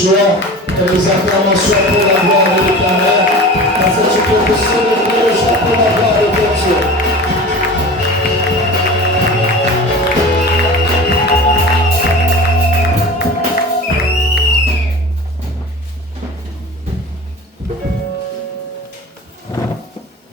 joie, que les acclamations pour la gloire de l'Éternel, parce que tu peux te célébrer le jour pour la gloire de ton Dieu.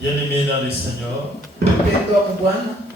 Bien-aimés dans le Seigneur,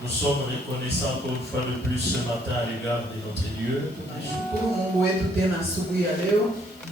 nous sommes reconnaissants encore une fois de plus ce matin à l'égard de notre Dieu.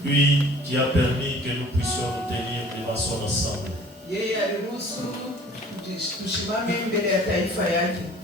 Lui qui a permis que nous puissions nous tenir devant son assemblée.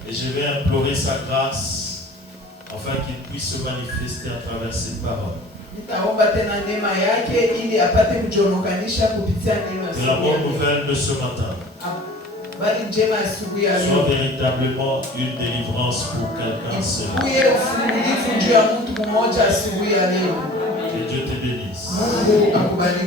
Et je vais implorer sa grâce afin qu'il puisse se manifester à travers ses paroles. C'est la bonne nouvelle de ce matin. Soit véritablement une délivrance pour quelqu'un seul. Que Dieu te bénisse.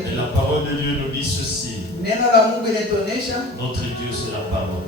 Et la parole de Dieu nous dit ceci. Notre Dieu, c'est la parole.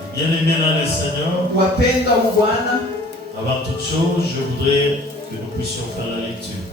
Et bien aimé dans le Seigneur, avant toute chose, je voudrais que nous puissions faire la lecture.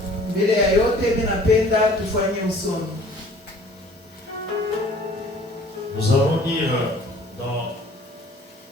Nous allons lire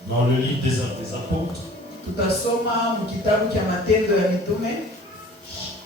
dans le livre des apôtres,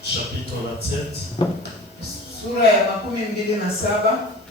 chapitre 27,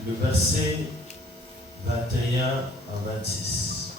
le verset 21 à 26.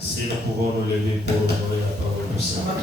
Si nous pouvons nous lever pour honorer la parole du Seigneur.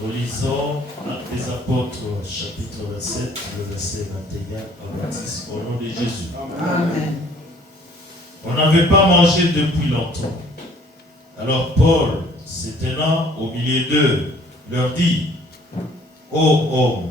Nous lisons Actes des Apôtres, chapitre 27, le verset 21 à 26, au nom de Jésus. Amen. On n'avait pas mangé depuis longtemps. Alors Paul, se tenant au milieu d'eux, leur dit: ô homme,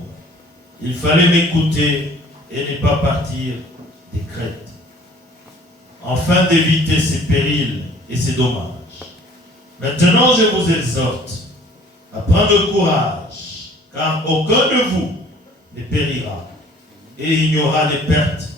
il fallait m'écouter et ne pas partir des Crêtes, afin d'éviter ces périls et ces dommages. Maintenant, je vous exhorte à prendre courage, car aucun de vous ne périra, et il n'y aura de pertes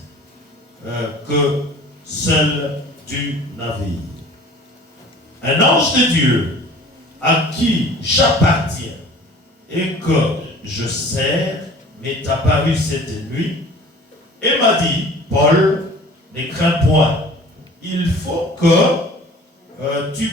que celle du navire. Un ange de Dieu, à qui j'appartiens et que je sers, m'est apparu cette nuit et m'a dit: Paul, ne crains point, il faut que tu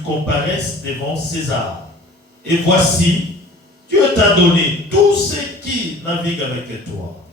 comparaisses devant César. Et voici, Dieu t'a donné tous ceux qui naviguent avec toi.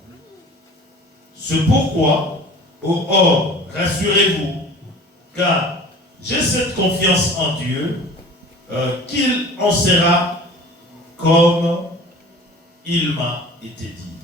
C'est pourquoi, ô homme, rassurez-vous, car j'ai cette confiance en Dieu, qu'il en sera comme il m'a été dit.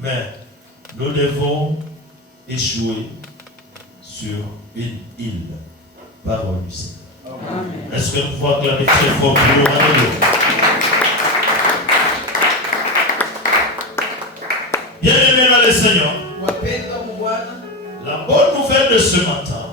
Mais nous devons échouer sur une île. Parole du Seigneur. Est-ce que nous pouvons acclamer très fort pour nous? Bien-aimés dans le Seigneur, la bonne nouvelle de ce matin,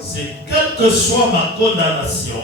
c'est quelle que soit ma condamnation,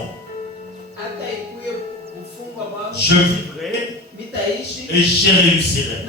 je vivrai et je réussirai.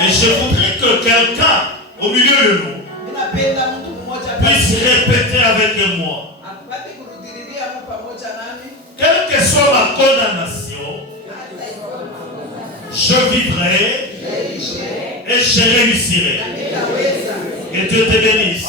Et je voudrais que quelqu'un au milieu de nous puisse répéter avec moi: quelle que soit ma condamnation, je vivrai et je réussirai. Et Dieu te bénisse.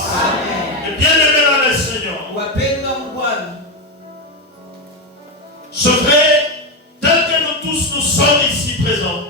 Et bien aimé dans le Seigneur, je ferai tel que nous tous nous sommes ici présents.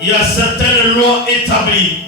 Il y a certaines lois établies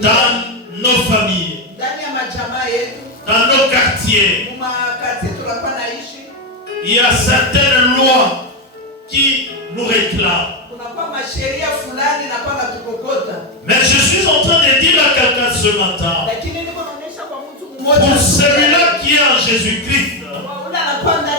dans nos familles, dans nos quartiers. Il y a certaines lois qui nous réclament. Mais je suis en train de dire à quelqu'un ce matin: pour celui-là qui est en Jésus-Christ,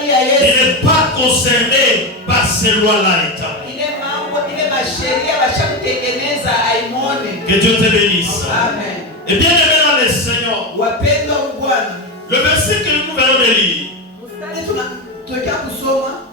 il n'est pas concerné par ces lois-là établies. Que Dieu te bénisse. Amen. Et bien aimé dans le Seigneur, le verset que nous venons de lire,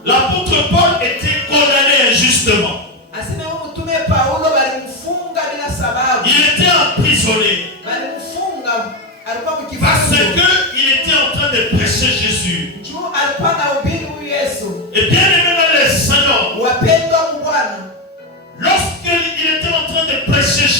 l'apôtre Paul était condamné injustement.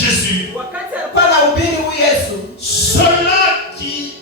Jésus, wakati alikuwa anahubiri huyu Yesu, ceux-là qui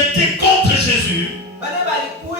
étaient contre Jésus, wale walikuwa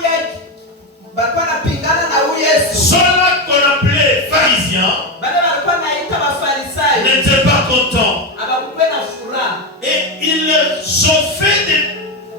wanapingana na huyu Yesu, ceux-là qu'on appelait pharisiens, wale walikuwa wanaita Mafarisayo, n'étaient pas contents. hawakuwa na furaha. Et ils ont fait de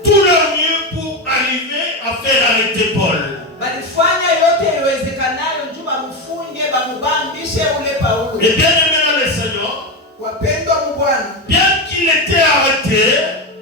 tout leur mieux pour arriver à faire arrêter Paul. Walifanya yote iwezekanayo njoo bamfunge, bamubambishe ule Paulo. Et bien aimé dans le Seigneur, Wapendwa mu Bwana, bien qu'il était arrêté,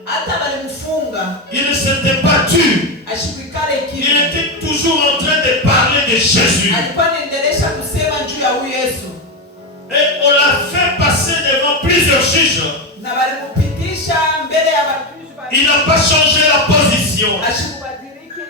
hata walimfunga, il ne s'était pas tué. ashikikale Il kimya. était toujours en train de parler de Jésus. Alikuwa anaendelea kusema juu ya huyu Yesu. Et on l'a fait passer devant plusieurs juges. Na walimupitisha mbele ya watumishi. Il n'a pas changé la position.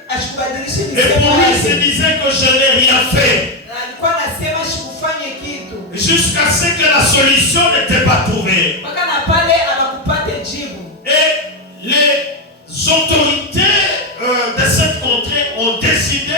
Ashikubadilisha Et misemo pour lui, il se yake. disait que je n'ai rien fait. Na alikuwa anasema shikufanye kitu. Jusqu'à ce que la solution n'était pas trouvée. Mpaka na pale abakupate jibu. Et les autorités de cette contrée ont décidé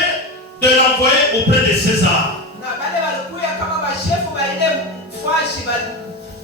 de l'envoyer auprès de César. Na bale walikuya kama bashefu ba ile mfashi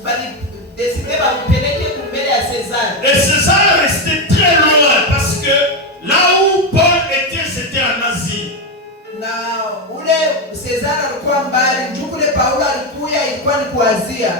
bali décider bampeleke kumbele ya César. Et César restait très loin parce que là où Paul était, c'était en Asie. Na ule César alikuwa mbali, juu kule Paulo alikuya ilikuwa ni kuazia.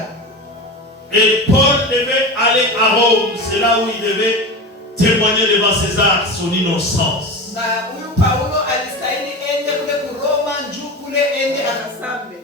Et Paul devait aller à Rome, c'est là où il devait témoigner devant César son innocence. Na huyu Paulo alistahili ende kule ku Roma, juu kule ende akasambe.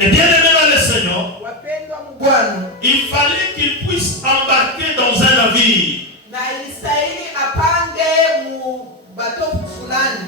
Et bien aimé dans le Seigneur, Wapendwa mu Bwana, il fallait qu'il puisse embarquer dans un navire. na ilistahili apande mu bato fulani,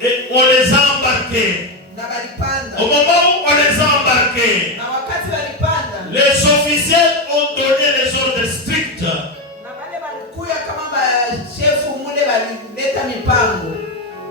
Et on les a embarqués. na balipanda. Au moment où on les a embarqués, Na wakati walipanda, les officiels ont donné les ordres stricts na bale balikuya kama bashefu mule balileta mipango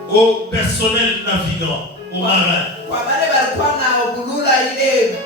au personnel navigant, aux marins. kwa bale balikuwa na bulula ile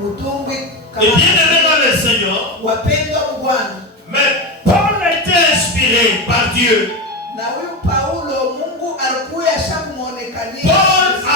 mutumbwi Et bien aimé dans le Seigneur, wapendwa mu Bwana. mais Paul était inspiré par Dieu. Na huyu Paulo Mungu alikuya shamuonekania. Paul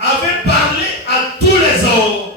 avait parlé à tous les hommes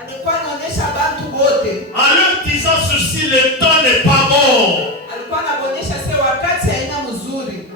Alikuwa anaonyesha bantu bote, en leur disant ceci, le temps n'est pas bon. alikuwa anaonyesha se wakati haina mzuri.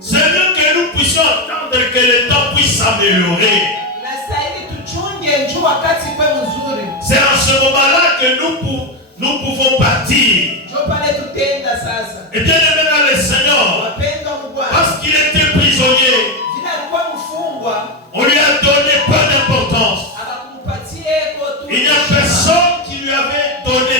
C'est mieux que nous puissions attendre que le temps puisse s'améliorer. Na stahili tuchunge njoo wakati kwe mzuri. C'est en ce moment-là que nous pouvons partir. Njoo pale tutenda sasa. Et bien aimé dans le Seigneur, Wapendwa mu Bwana, parce qu'il était prisonnier, vile alikuwa mfungwa, on lui a donné peu d'importance. akakumpatie eko tu. Il n'y a personne qui lui avait donné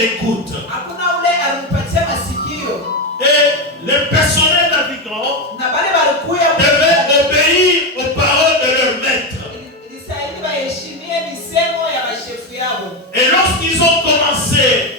l'écoute. Hakuna ule alimpatia masikio. Et les personnels navigants Na bale balikuya devaient obéir aux paroles de leur maître. ilistahili baheshimie misemo ya bashefu yao. Et lorsqu'ils ont commencé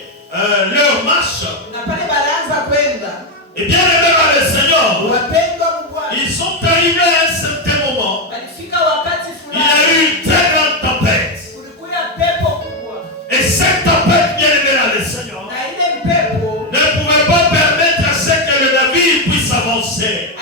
leur marche, Na pale balianza kwenda, et bien aimé dans le Seigneur, wapendwa mu Bwana, ils sont arrivés à un certain moment. walifika wakati Il y a fulani, eu une très grande tempête. kulikuya pepo kubwa. Et cette tempête, bien aimé dans le Seigneur, Na ile mpepo ne pouvait pas permettre à ce que le navire puisse avancer.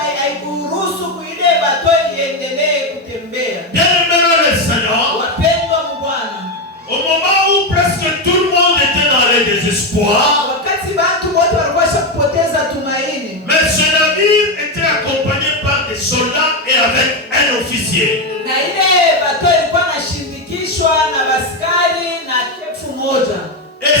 haikuruhusu kuile bato iendelee kutembea. Bien aimé dans le Seigneur, Wapendwa mu Bwana, au moment où presque tout le monde était dans le désespoir, wakati bantu wote walikuwa shakupoteza tumaini, mais ce navire était accompagné par des soldats et avec un officier. na ile bato ilikuwa nashindikishwa na baskari na shefu moja. Et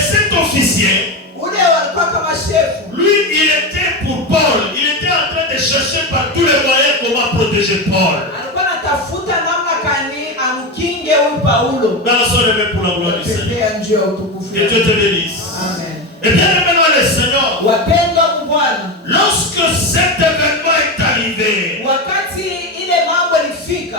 cet officier, Ule walikuwa kama shefu, lui, il était pour Paul. Il était en train de chercher par tous les moyens comment protéger Paul. alikuwa natafuta namna kani amkinge huyu Paulo. Dansons les mains pour la gloire du Seigneur. Tembea njia ya utukufu. Que Dieu te bénisse. Amen. Et bien aimé dans le Seigneur, Wapendwa mu Bwana, lorsque cet événement est arrivé, wakati ile mambo ilifika,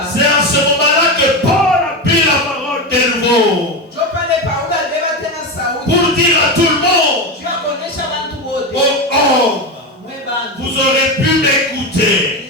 c'est à ce moment-là que Paul a pris la parole de nouveau njoo pale Paulo alibeba tena sauti pour dire à tout le monde, juu ya kuonesha bantu wote, oh homme, mwe bantu, vous aurez pu m'écouter.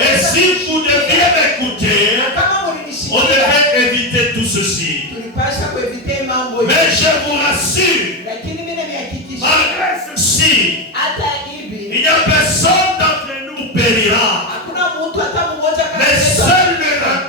Et si vous deviez m'écouter, kama on mulinishikia, devait éviter tout ceci. tulipasha kuevite mambo Mais hiyo. je vous rassure, Lakini mimi nimehakikisha malgré ceci, hata il hivi n'y a personne d'entre nous périra. hakuna mtu hata mmoja kati Mais yetu seul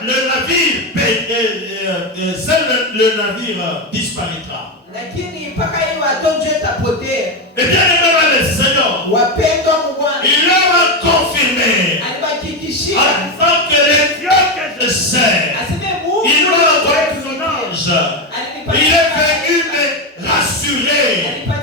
le navire seul le navire disparaîtra. lakini mpaka hiyo atonjo itapotea. Et bien aimé le Seigneur, Wapendwa mu Bwana, il leur a confirmé alibahakikishia en disant que le Dieu que je sais, aseme Mungu il m'a envoyé son ange. Il est venu me rassurer, me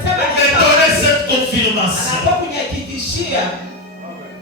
donner cette confirmation. anakuwa kunihakikishia.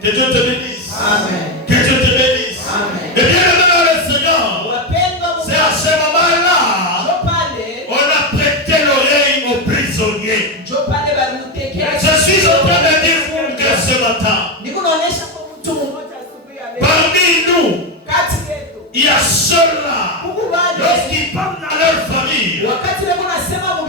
Que Dieu te bénisse. Amen. Que Dieu te bénisse. Amen. Et bien aimé le Seigneur, Wapendwa mu c'est à ce moment-là Njo pale, on a prêté l'oreille aux prisonniers. njo pale balimutekea. Je suis en train de dire que ce matin, Niko naonesha kwa mtu mmoja asubuhi ya leo. parmi nous, Kati yetu. il y a ceux-là, Mungu wale. lorsqu'ils parlent dans leur famille, Wakati leo nasema mu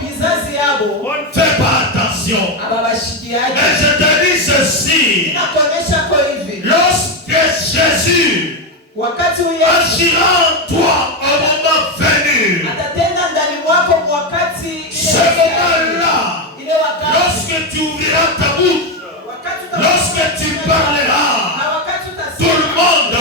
bizazi yabo, on ne fait pas attention. aba bashikiaji. Mais je te dis ceci, Nakuonesha kwa hivi. lorsque Jésus Wakati huyo agira en toi au moment venu, atatenda ndani mwako wakati ce moment-là, ile wakati. lorsque tu ouvriras ta bouche, Wakati lorsque tu parleras, na wakati tout le monde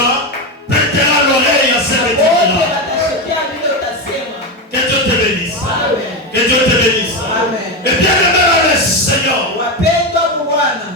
prêtera l'oreille à cette wote étude-là. watashikia vile utasema. Que Dieu te bénisse. Amen. Que Dieu te bénisse. Amen. Et bien aimé dans le Seigneur, Wapendwa mu Bwana,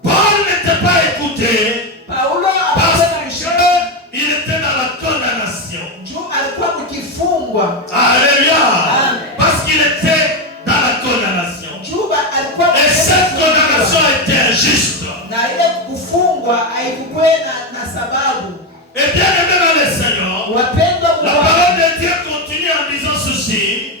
Paul n'était pas écouté Paulo parce akwenda qu'il était dans la condamnation. juu alikuwa mkifungwa. Alléluia. Amen. Parce qu'il était dans la condamnation. Juu alikuwa Et cette condamnation était injuste. na ile kufungwa haikukuwe na sababu. Et bien aimé dans le Seigneur, Wapendwa mu la Bwana, parole de Dieu continue en disant ceci.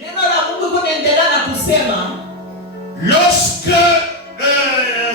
neno la Mungu kunaendelea na kusema Lorsque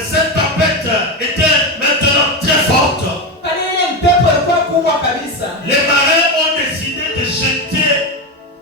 cette tempête était maintenant très forte, pale ile mpepo ilikuwa kubwa kabisa, les marins ont décidé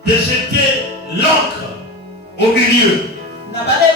de jeter l'ancre au milieu. na bale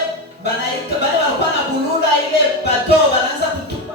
walikuwa na bulula ile bato wanaanza kutupa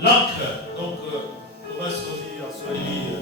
L'ancre, donc, comment est-ce qu'on dit en Swahili?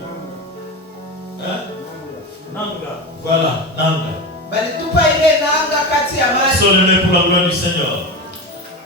Nanga. Voilà, nanga. balitupa ile nanga kati ya maji Sont les mains pour la gloire du Seigneur.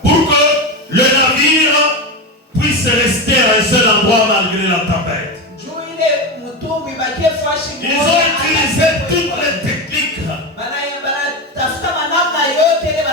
Pour que le navire puisse rester à un seul endroit malgré la tempête. juu ile mtumbi bakie fashi Ils ont utilisé toutes les techniques. banatafuta manamna yote ile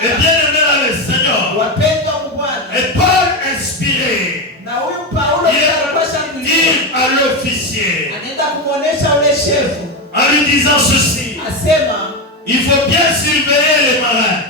Et wanafanya. bien aimé dans le Seigneur. Wapendwa mu Bwana, Et Paul inspiré, na huyu Paulo alikuwa il dit à l'officier, anaenda kumuonesha ule shefu, en lui disant ceci, asema il faut bien surveiller les marins.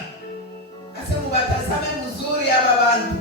asema batazame mzuri aba bantu,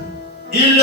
Ils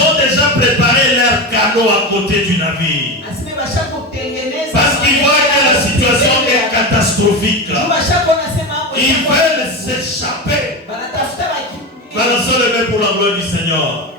ont déjà préparé leur canot à côté du navire. asema bashakutengeneza Parce qu'ils voient que la situation est catastrophique. juu bashakuona sema hapo Ils veulent s'échapper. banatafuta wakimbia, Balançons les mains pour la gloire du Seigneur.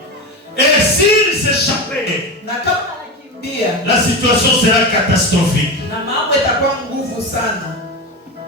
Et s'ils s'échappaient, na kama anakimbia la situation sera catastrophique. na mambo itakuwa nguvu sana.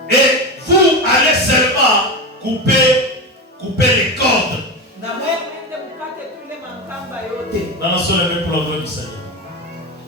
Et vous allez seulement couper les cordes. Na mwewe mwende mkate tu ile mankamba yote. Balançons les mains pour la gloire du Seigneur.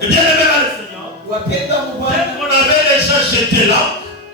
Et bien aimé dans le Seigneur, Wapendwa mu dès Bwana, qu'on avait déjà jeté là,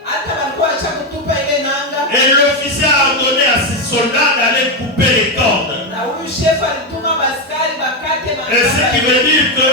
hata walikuwa washakutupa ile nanga, et l'officier a ordonné à ses soldats d'aller couper les cordes. na huyu shefu alituma baskari bakate Et ce qui mankamba veut dire que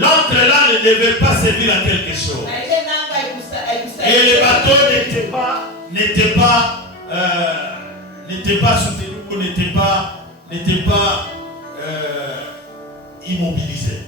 l'encre là ne devait pas servir à quelque chose. na ile nanga Et le bateau n'était pas soutenu, n'était pas immobilisé.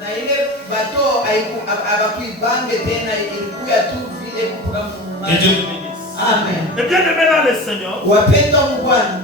na ile bato abakuibange tena, ilikuya tu vile kutoka Que Dieu mumai. nous bénisse. Amen. Et bien aimé dans le Seigneur, Wapendwa mu Bwana,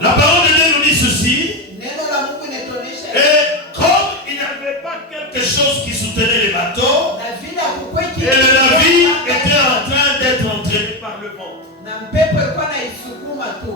la parole de Dieu nous dit ceci. neno la Mungu inatuonyesha Et comme il n'y avait pas quelque chose qui soutenait les bateaux, na vile akukweki et le navire était en train d'être entraîné par le vent. na mpepo ilikuwa naisukuma tu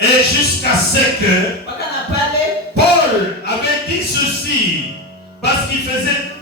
Et jusqu'à ce que mpaka na pale Paul avait dit ceci, parce qu'il faisait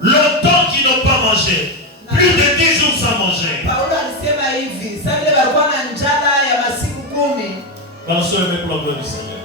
longtemps qu'ils n'ont pas mangé, plus de 10 jours sans manger. Paulo alisema hivi, sasa vile walikuwa na njala ya masiku 10. Balançons les mains pour la gloire du Seigneur.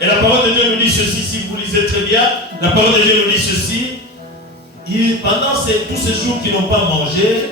Et la parole de Dieu nous dit ceci, si vous lisez très bien, la parole de Dieu nous dit ceci. Pendant tous ces jours qu'ils n'ont pas mangé,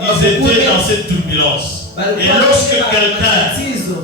ils étaient dans cette turbulence. Et lorsque quelqu'un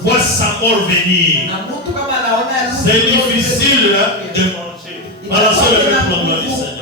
voit sa mort venir, c'est difficile de manger. Balançons les mains pour la gloire du Seigneur.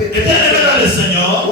Et bien aimé dans le Seigneur,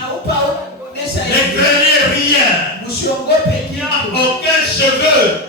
Na Paulo anaonyesha Ne hivi. craignez rien. Msiogope Il n'y a kitu. aucun cheveu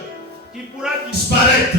qui pourra disparaître.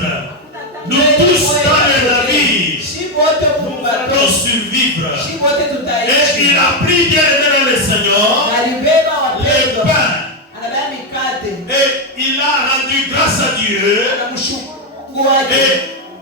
Nous tous dans le navire, Shi wote nous kumbato. allons survivre. Shi wote Et il tutaishi. a pris bien dans le Seigneur Alibeba les wapendwa. pains. Anabeba mikate. Et il a rendu grâce à Dieu. Anamshukuru Mungu wake.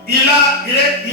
Et il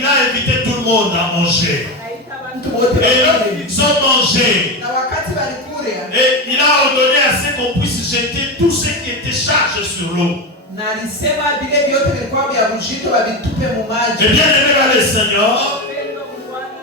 a invité tout le monde à manger. Anaita watu wote Et wakule. ils ont mangé. Na wakati walikula, Et il a ordonné à ce qu'on puisse jeter tout ce qui était chargé sur l'eau. na alisema vile vyote vilikuwa vya mjito wavitupe mu Et maji. bien aimé dans le Seigneur,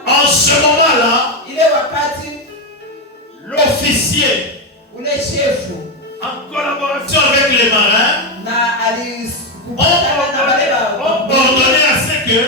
en ce moment-là, Ile wakati l'officier, ule shefu en collaboration avec les marins, na ont alikupatana na wale ordonné à ce que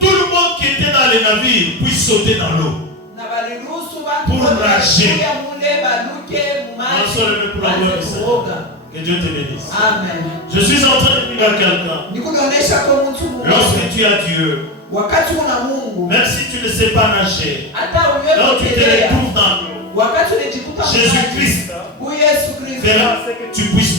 tout le monde qui était dans les navires puisse sauter dans l'eau. na waliruhusu watu Pour wote nager. kuja mule baluke mu maji. On se remet pour la gloire du waanze Seigneur. kuoga. Que Dieu te bénisse. Amen. Je suis en train de dire à quelqu'un, Nikuonyesha kwa mtu mmoja, lorsque tu as Dieu, wakati una Mungu, même si tu ne sais pas nager, hata quand tu te uyotelea, retrouves dans l'eau, wakati unajikuta mu maji, Jésus-Christ huyu Yesu Kristo fera ce que tu puisses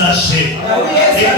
nager na huyu et Yesu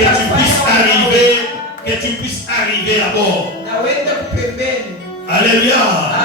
que tu puisses atafanya arriver à bord. na wende kupembeni. Alléluia.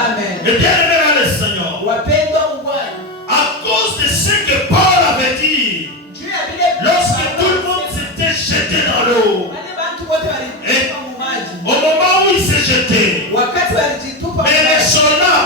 Amen. Et bien aimé dans le Seigneur, Wapendwa mu Bwana, à cause de ce que Paul avait dit, juu ya vile lorsque tout le monde s'était jeté dans l'eau, wale bantu wote walijitupa mu maji, au moment où il s'est jeté, wakati walijitupa mu mais les maji, soldats,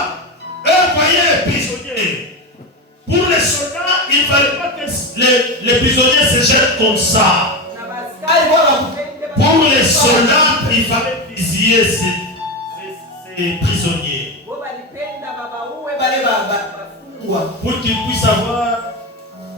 eux voyaient les prisonniers. Pour les soldats, il ne fallait pas que les prisonniers se jettent comme ça. na baskari wao wakupende Pour les soldats, il fallait fusiller ces prisonniers wao walipenda babauwe wale bafungwa pour qu'ils puissent avoir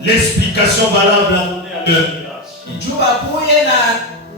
l'explication valable à donner à leur hiérarchie. juu bakuye na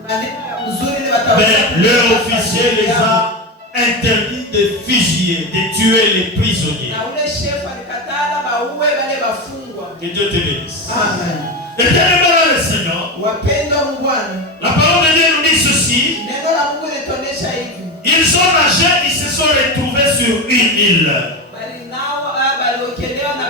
maneno ya mzuri ile wataweza. Mais leur officier les a interdit de fusiller, de tuer les prisonniers. Na ule shefu alikatala bauwe wale bafungwa. Que Dieu te bénisse. Amen. Et bien aimé dans le Seigneur, Wapendwa mu Bwana, la parole de Dieu nous dit ceci. neno la Mungu linatuonyesha hivi. Ils ont nagé, ils se sont retrouvés sur une île. Bali nao baliokelewa na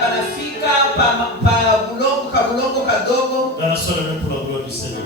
banafika pa bulongo kadogo. Dans la seule main pour la gloire du Seigneur.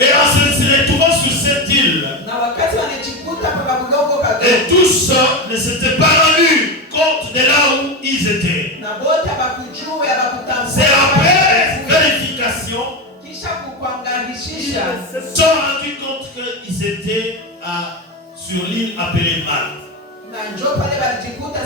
Et en se retrouvant sur cette île, Na wakati wanajikuta pa bulongo kadogo, et tous ne s'étaient pas rendus compte de là où ils étaient. na bote bakujua C'est après bakutambua, vérification kisha qu'ils kukuanganishisha, se sont rendus compte qu'ils étaient sur l'île appelée Malte. na njo pale balijikuta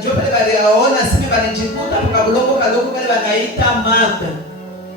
njo pale baliaona sime balijikuta pa bulongo kadogo pale banaita Malta.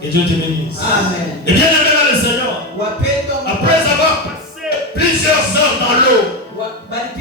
Que Dieu te bénisse. Amen. Et bien aimé dans le Seigneur, Wapendwa, après avoir passé plusieurs heures dans l'eau,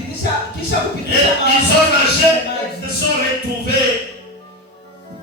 kisha et kupitisha ils ont nagé, ils se sont retrouvés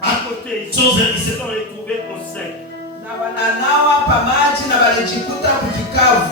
à côté, ils se sont retrouvés au sec. na wananawa pa maji na balijikuta kukikavu.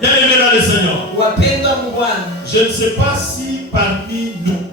Bien aimé dans le Seigneur, Wapendwa mu Bwana, je ne sais pas si parmi nous,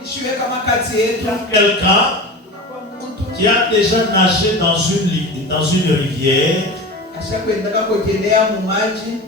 nishiwe kama kati il y yetu a quelqu'un kwa mtu qui a déjà nagé dans une rivière ashakwendaka kuogelea mu maji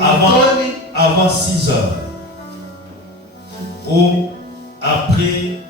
avant, mtoni avant 6 heures ou après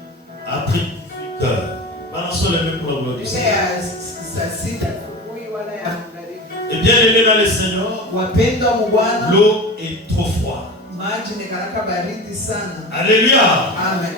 18 heures. Balançons les mains pour la gloire du ile Seigneur. ya saa sita asubuhi wala ya magharibi. Et bien aimé dans le Seigneur, Wapendwa mu Bwana, l'eau est trop froide. maji ni karaka baridi sana. Alléluia. Amen.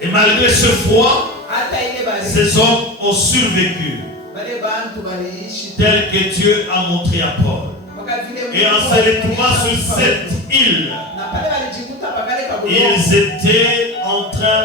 Et malgré ce froid, Hata ile baridi ces hommes ont survécu wale bantu waliishi tel que Dieu a montré à Paul. mpaka vile Et en Mungu se retrouvant alionyesha sur Paulo. cette île, Na pale walijikuta pakale kabulongo.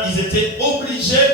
ils étaient obligés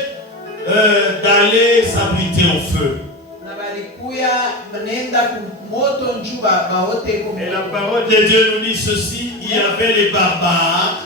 d'aller s'abriter au feu. Na balikuya banaenda ku moto njuu baote ko. Et la parole de Dieu nous dit ceci, il y avait les barbares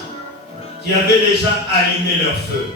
qui avaient déjà allumé leur feu.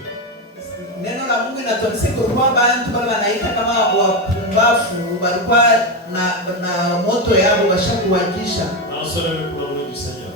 Neno la Mungu linatuonyesha kulikuwa bantu pale wanaita kama wapumbafu, walikuwa na moto yao washakuwakisha. Dans le nom pour la gloire du Seigneur.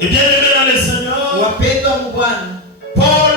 Et bien aimé dans le Seigneur, Wapendwa mu Bwana, Paul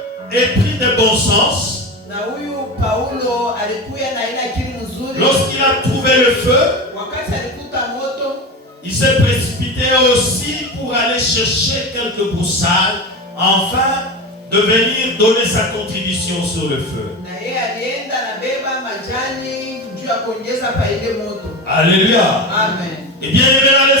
est pris de bon sens. na huyu Paulo alikuya na ile akili nzuri. Lorsqu'il a trouvé le feu, Wakati alikuta moto, il s'est précipité aussi pour aller chercher quelques broussailles, afin de venir donner sa contribution sur le feu. na yeye alienda na beba majani juu ya kuongeza pa ile moto. Alléluia. Amen. Et bien aimé dans le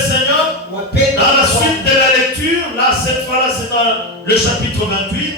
Seigneur, dans la suite de la lecture, là cette fois-là c'est dans le chapitre 28,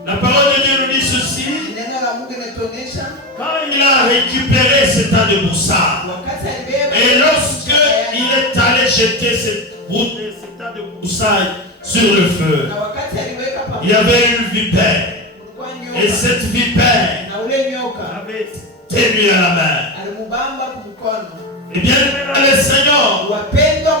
la parole de Dieu nous dit ceci. Neno la Mungu inatuonyesha Quand il a récupéré ce tas de broussard, wakati alibeba et lorsque il est allé jeter ce tas de broussailles sur le feu, na wakati aliweka pa il y avait une vipère. kulikuwa Et nyoka cette vipère na ule nyoka avait tenu à la main. alimubamba kumkono. Et bien aimé dans le Seigneur, Wapendwa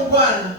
mu Bwana,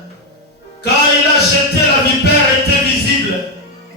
quand il a jeté, la vipère était visible.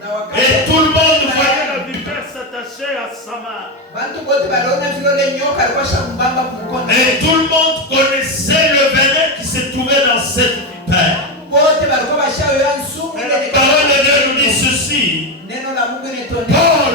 na wakati Et tout le monde voyait la vipère s'attacher à sa main. bantu bote baliona vile ule nyoka alikuwa shamubamba kumkono. Et tout le monde connaissait le venin qui se trouvait dans cette vipère. Bote balikuwa bashaoya nsumu Mais ile la parole de Dieu nous dit ceci. neno la Mungu inatuonyesha Paul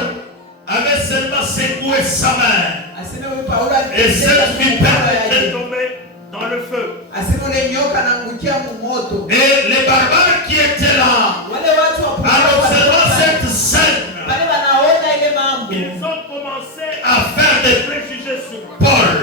avait seulement secoué sa main. aseme huyu Paulo Et cette vipère était alipenda tombée dans le feu. aseme ule nyoka anaangukia mu moto. Et les barbares qui étaient là, Wale watu wa en observant cette scène, bale banaona ile mambo ils ont commencé à faire des préjugés sur Paul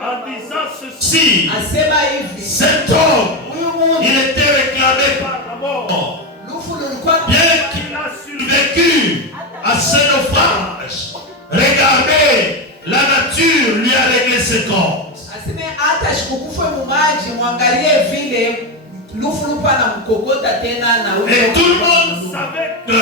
en disant ceci. asema hivi Cet homme, huyu Mungu il était réclamé par la mort. lufu lulikuwa Bien qu'il a survécu à ce naufrage, regardez, la nature lui a réglé ses comptes. aseme hata shikukufe mu maji mwangalie vile lufu lupa na mkokota tena na Et tout le monde savait que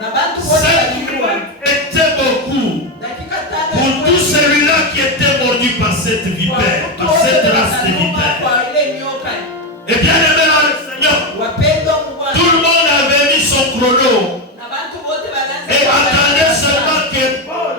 na bantu wote cette walijua minute était beaucoup dakika pour tano tout celui-là qui était mordu par cette vipère, par cette race de vipère. kwa ile nyoka. Et bien aimé dans le Seigneur, Wapendwa mu Bwana, tout le monde avait mis son chrono na bantu wote et attendait banaanza seulement que Paul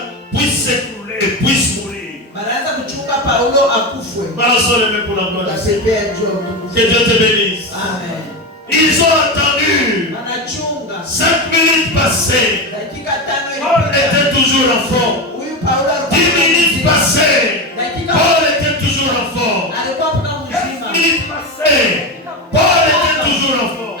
puisse s'écrouler, puisse mourir. banaanza kuchunga Paulo akufwe. Balançons les mains pour la gloire de Dieu. Tunapepea juu ya Mungu. Que Dieu te bénisse. Amen. Ils ont attendu Wanachunga 5 minutes passées. dakika tano Paul ilipita. était toujours en forme. Huyu Paulo 10 minutes passées. dakika Paul était toujours en forme. alikuwa kuna 15 mzima. minutes passées. Paul était toujours en forme.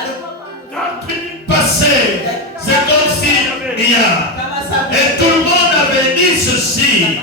Alikuwa 30 minutes passées. C'est comme s'il n'y avait rien. kama sababu. Et tout le monde avait dit ceci.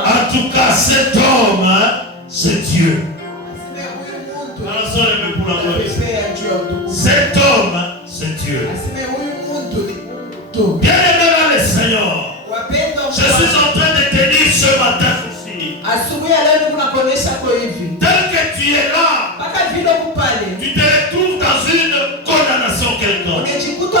En tout cas, cet homme, hein, c'est Dieu. Aseme huyu mtu Balançons les mains pour la gloire de Dieu. tunapepea juu ya Mungu. Cet homme, c'est Dieu. Aseme huyu mtu ni Mungu. Bien-aimé dans le Seigneur, Wapendwa mu je suis Bwana, en train de te dire ce matin ceci. asubuhi ya leo Mungu nakuonyesha kwa hivi. Tel que tu es là, Mpaka vile kupale. tu te retrouves dans une condamnation quelconque. Unajikuta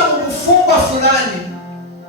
mfungwa fulani.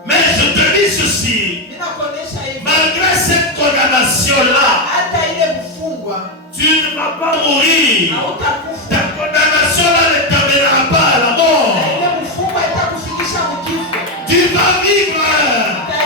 Mais je te dis ceci, Mimi nakuonyesha hivi. malgré cette condamnation-là, Hata ile mfungwa tu ne vas pas mourir. hautakufa. Ta condamnation-là ne t'amènera pas à la Na mort. ile mfungwa itakufikisha mkifo. Tu vas vivre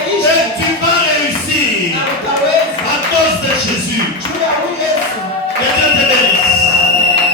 et tu vas réussir Na utaweza à cause de Jésus. juu ya huyu Yesu. Que Dieu te bénisse.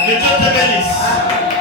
Que Dieu te bénisse.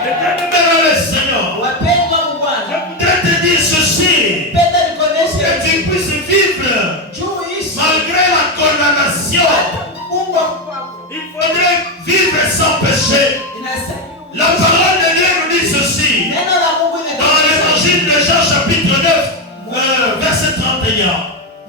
Que Dieu te bénisse, le Seigneur. Wapendwa mu Je Bwana, voudrais te dire ceci. penda nikuonyeshe Que tu puisses vivre juu ishi malgré la condamnation. mfungwa kwako. Il faudrait vivre sans péché. Inastahili. La parole de Dieu nous dit ceci. Neno la Mungu Dans linatuonyesha l'évangile de Jean chapitre 9, verset 31.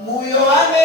mu Yohane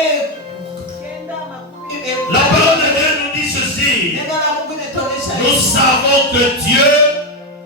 La parole de Dieu nous dit ceci. Neno la Mungu linatuonyesha Nous hivi. savons que Dieu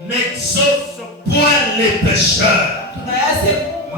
n'exauce point les pécheurs. Tunayase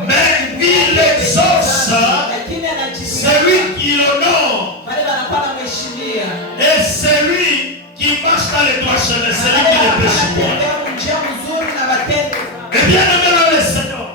Mais il exauce lakini anajibu celui qui l'honore wale wanakuwa wanamheshimia. et celui qui marche dans les droits chemins, celui qui ne péche point. Wanatembea njia mzuri na matendo. Et bien aimé dans le Seigneur,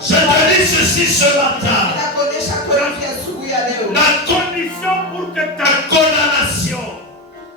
je te dis ceci ce matin. Inakuonyesha kwa hivi asubuhi ya leo. La condition pour que ta condamnation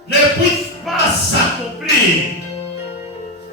ne puisse pas s'accomplir.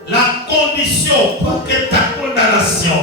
La condition pour que ta condamnation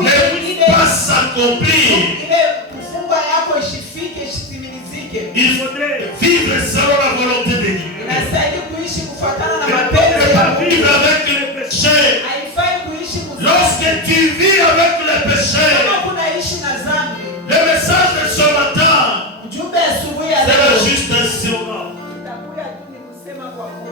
ne puisse pas s'accomplir. Ile kufungwa yako ishifike isitimilizike. Il faudrait vivre selon la volonté de Dieu. Inastahili kuishi kufuatana na Tu ne mapenzi peux ya pas Mungu. vivre avec les péchés. Haifai kuishi mzuri. Lorsque tu vis avec les péchés, Kama kunaishi na dhambi. le message de ce matin, Ujumbe asubuhi ya c'est leo. juste un surnom. Itakuwa tu ni kusema kwa Mungu.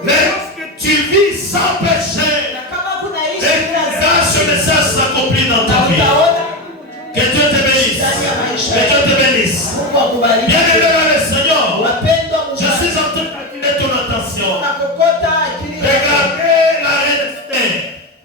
Mais lorsque tu vis sans péché, Na kama kunaishi et bila quand ce dhambi. message s'accomplit dans Na ta vie, utaona ujumbe Que Dieu te bénisse. ndani ya maisha Que Dieu yako. te bénisse. Mungu akubariki. Bien-aimé dans le Seigneur, Wapendwa je Mungu, suis en train d'attirer ton attention. tunakokota akili yako. Regardez la reine Esther.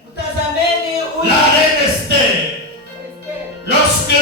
Mtazameni huyu La reine Esther. Lorsque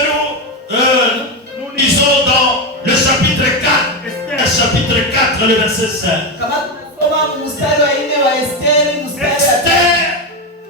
nous lisons dans le chapitre 4, Esther chapitre 4, le verset 5. kama tunasoma mstari wa 4 wa Esteri mstari wa Esther,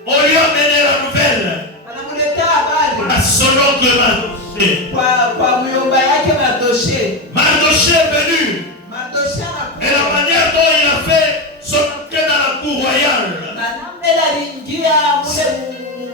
on lui a mené la nouvelle anamletea habari à son oncle Mardoché. kwa myomba yake Mardoche. Mardoché est venu Mardoche et la manière dont il a fait son entrée dans la cour royale. na namna ile aliingia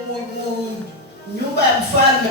mule nyumba ya mfalme.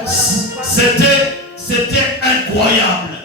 C'était incroyable.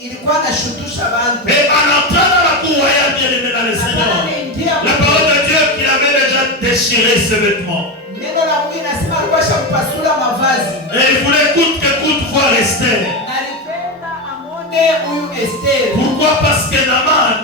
Ilikuwa nashutusha bantu. Et en entrant dans la cour royale, bien aimé dans le Seigneur, la parole de Dieu qu'il avait déjà déchiré ses vêtements. Neno la Mungu inasema alikuwa shakupasula mavazi. Et il voulait coûte que coûte voir Esther. Alipenda amone huyu Esther. Pourquoi? Parce que Naaman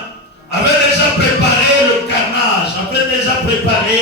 avait déjà préparé le carnage, avait déjà préparé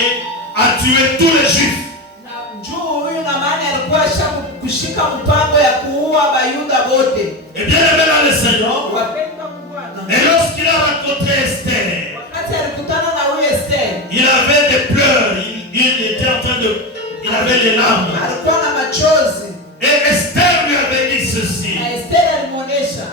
à tuer tous les Juifs. Na juu huyu Naamani alikuwa shakushika mpango ya kuua Bayuda wote. Et bien aimé dans le Seigneur, Wapendwa Bwana. et lorsqu'il a rencontré Esther, Wakati alikutana na huyu Esther, il avait des pleurs, il était en train de... Il avait les larmes. alikuwa na machozi. Et Esther lui avait dit ceci. Na Esther alimuonesha,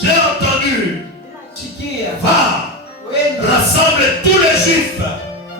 J'ai entendu, "Chikia, va, wende rassemble tous les Juifs,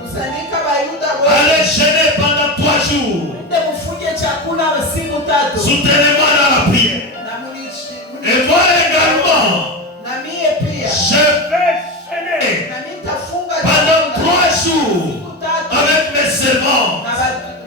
kusanyika Bayuda wote. allez jeûner pendant 3 jours. Wende mfunge chakula siku 3. Soutenez-moi dans la prière. Na munishi. Et moi également, Na mie pia. je vais jeûner Na mimi nitafunga pendant chakula 3 jours siku 3. avec mes servants.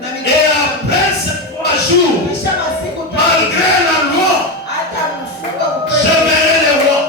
Na mimi Et après ces 3 jours, kisha masiku 3 malgré la loi, hata mfunga je verrai les rois.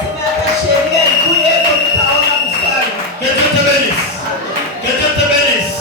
Sina hata sheria juu yetu nitaona mfalme. Que Dieu te bénisse. Que Dieu te bénisse.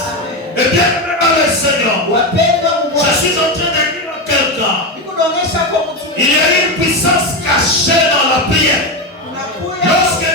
Et bien aimé dans le Seigneur, Wapendwa je Mungu, suis en train de dire à quelqu'un, nikuonyesha kwa mtu il y a une puissance cachée dans la prière. unakuya Lorsque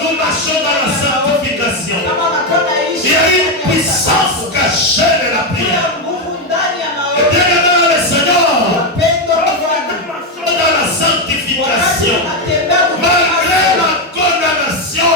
nous marchons dans la sanctification, kama unakuwa naishi il y a une puissance cachée de la kuna prière. nguvu ndani ya Et maombi. bien aimé dans le Seigneur, Wapendwa lorsque nous Mungu, marchons dans la wakati sanctification, unatembea malgré la condamnation,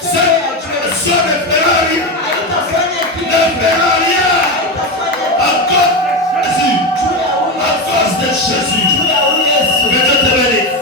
cette condamnation ne fera rien, haitafanya kitu, ne fera rien haitafanya à cause de Jésus. juu ya huyu À cause de Jésus. juu ya huyu Yesu. Que Dieu te bénisse.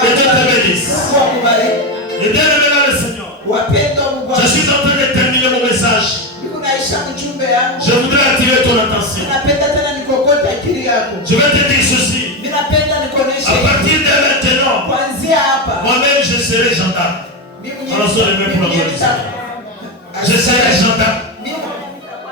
Que Dieu te bénisse. Mungu akubariki. Et bien aimé dans le Seigneur, Wapendwa Mungu, je suis en train de terminer mon message. niko naisha mjumbe yangu. Je voudrais attirer ton attention. Napenda tena nikokote akili yako. Je vais te dire ceci. Mimi napenda nikuoneshe À partir de maintenant, kuanzia hapa. moi-même je serai gendarme. Mimi Je serai gendarme. mimi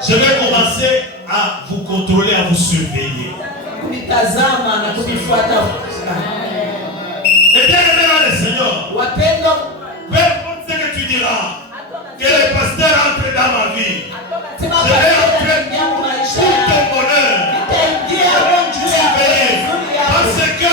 Je vais commencer à vous contrôler, à vous surveiller. kunitazama na kunifuata. Et bien aimé dans le Seigneur, Wapendwa, peu importe ce que tu diras, que le pasteur entre dans ma vie, sema je vais entrer kuingia kwa maisha tout yako. ton bonheur. Nitaingia juu ya nzuri yako. Parce que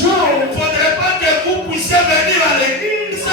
il ne faudrait pas que vous puissiez venir à l'église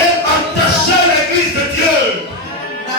et attacher l'église de Dieu.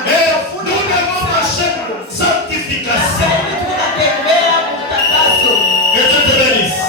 Et nous devons marcher dans la sanctification. Tunatembea mtakaso. Que Dieu te bénisse.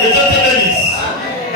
Que Dieu te bénisse.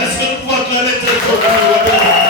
Est-ce que nous pouvons acclamer tes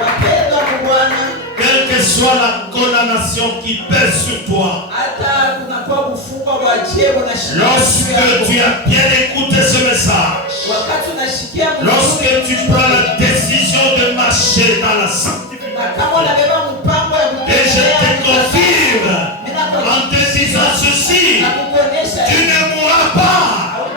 Wapendwa Bwana, quelle que soit la condamnation qui pèse sur toi, hata kunakuwa kufungwa kwa jebo na shida. lorsque tu as bien écouté ce message, Wakati unashikia lorsque tu prends la décision de marcher dans la sanctification, na kama unabeba